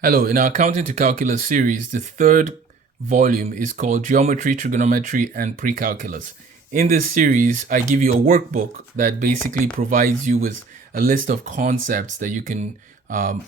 Hello, in our Accounting to Calculus series, the third volume is called Geometry, Trigonometry, and Pre-Calculus. In this series, I give you a workbook that basically provides you with a list of concepts that you can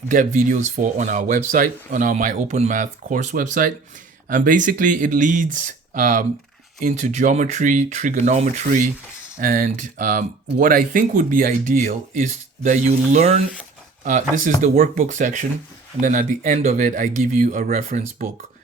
get videos for on our website, on our My Open Math course website. And basically, it leads into geometry, trigonometry, and what I think would be ideal is that you learn, this is the workbook section, and then at the end of it, I give you a reference book,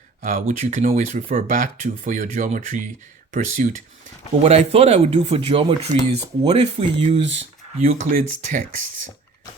which you can always refer back to for your geometry pursuit. But what I thought I would do for geometry is, what if we use Euclid's text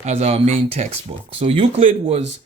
as our main textbook? So Euclid was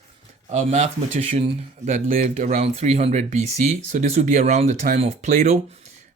a mathematician that lived around 300 BC. So this would be around the time of Plato.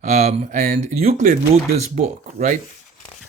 And Euclid wrote this book, right?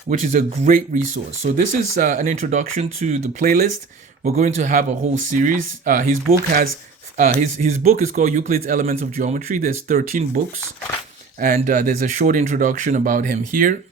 Which is a great resource. So this is an introduction to the playlist. We're going to have a whole series. His book has his book is called Euclid's Elements of Geometry. There's 13 books, and there's a short introduction about him here.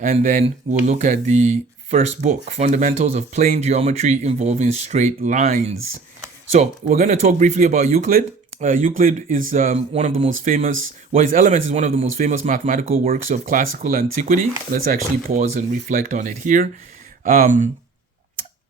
And then we'll look at the first book, Fundamentals of Plane Geometry Involving Straight Lines. So we're going to talk briefly about Euclid. Euclid is one of the most famous, well, his Elements is one of the most famous mathematical works of classical antiquity. Let's actually pause and reflect on it here.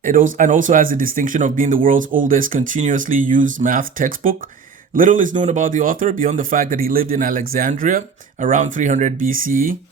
It also has the distinction of being the world's oldest continuously used math textbook. Little is known about the author beyond the fact that he lived in Alexandria around 300 BCE.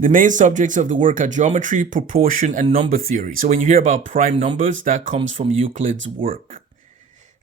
The main subjects of the work are geometry, proportion, and number theory. So when you hear about prime numbers, that comes from Euclid's work.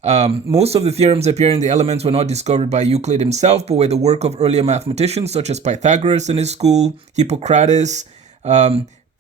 Most of the theorems appearing in the Elements were not discovered by Euclid himself, but were the work of earlier mathematicians such as Pythagoras in his school, Hippocrates,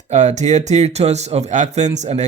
Theaetetus of Athens, and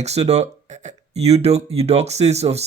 Eudoxus of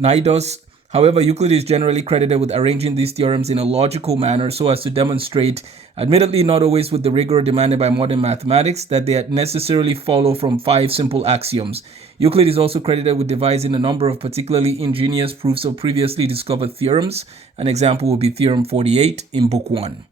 Cnidos. However, Euclid is generally credited with arranging these theorems in a logical manner so as to demonstrate, admittedly not always with the rigor demanded by modern mathematics, that they necessarily follow from 5 simple axioms. Euclid is also credited with devising a number of particularly ingenious proofs of previously discovered theorems. An example would be Theorem 48 in Book 1.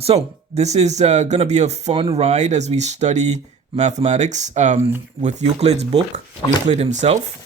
So this is going to be a fun ride as we study mathematics with Euclid's book, Euclid himself.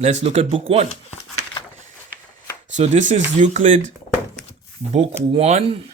Let's look at Book 1. So this is Euclid, Book 1,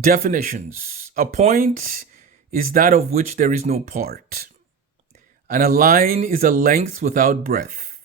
Definitions. A point is that of which there is no part, and a line is a length without breadth,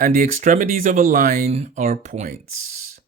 and the extremities of a line are points.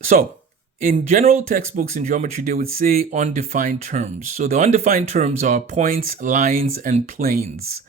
So in general textbooks in geometry, they would say undefined terms. So the undefined terms are points, lines, and planes.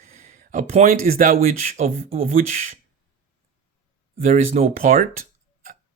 A point is that of which there is no part,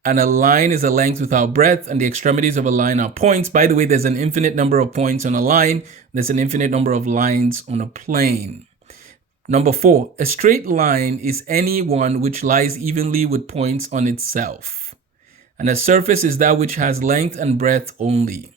and a line is a length without breadth, and the extremities of a line are points. By the way, there's an infinite number of points on a line. There's an infinite number of lines on a plane. Number 4, a straight line is any one which lies evenly with points on itself. And a surface is that which has length and breadth only,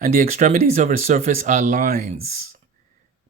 and the extremities of a surface are lines.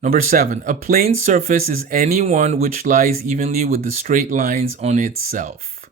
Number 7, a plane surface is any one which lies evenly with the straight lines on itself.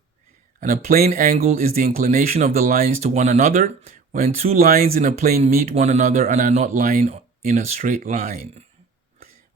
And a plane angle is the inclination of the lines to one another when 2 lines in a plane meet one another and are not lying in a straight line.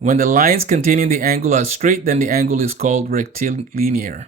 When the lines containing the angle are straight, then the angle is called rectilinear.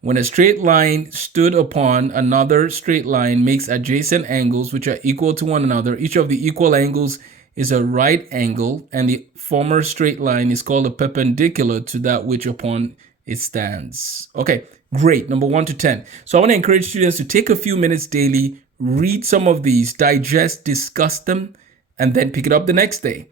When a straight line stood upon another straight line makes adjacent angles which are equal to one another, each of the equal angles is a right angle, and the former straight line is called a perpendicular to that which upon it stands. Okay, great. Number 1 to 10. So I want to encourage students to take a few minutes daily, read some of these, digest, discuss them, and then pick it up the next day.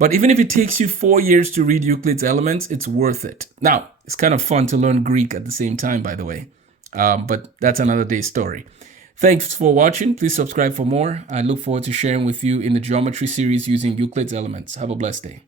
But even if it takes you 4 years to read Euclid's Elements, it's worth it. Now, it's kind of fun to learn Greek at the same time, by the way. But that's another day's story. Thanks for watching. Please subscribe for more. I look forward to sharing with you in the geometry series using Euclid's Elements. Have a blessed day.